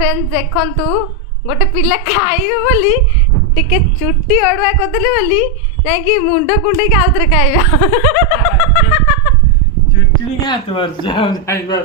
friends देखंतु गोटे पिला खाइबे बोली टिके चुट्टी अडुआ करदेले बोली नहीं कि मुंड कुंडे के आउतरे खाइबा चुट्टी के हाथ मार जाओ जाई बार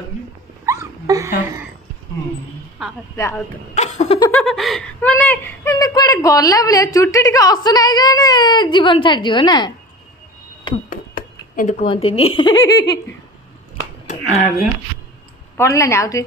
जाओ तो माने कोड़े गला बलिया चुट्टी टिके असना जाने जीवन छाड़ जीव ना एंद कोंतीनी अरे पड़ला ना आउटे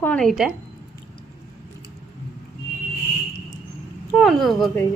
कौन एटा कौन सब पकई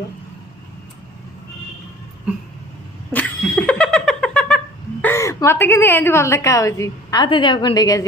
मत कि भल देखा आउ तो जाओ कुंडे आस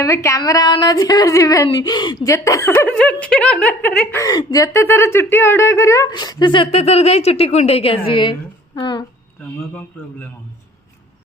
एबे कैमरा ऑन अच्छे जीवानी जेते चुट्टी ऑर्डर कर जेते थर चुट्टी ऑर्डर करियो से सेते थर जाई चुट्टी कुंडे के आसीबे हां तमे कोन प्रॉब्लम हो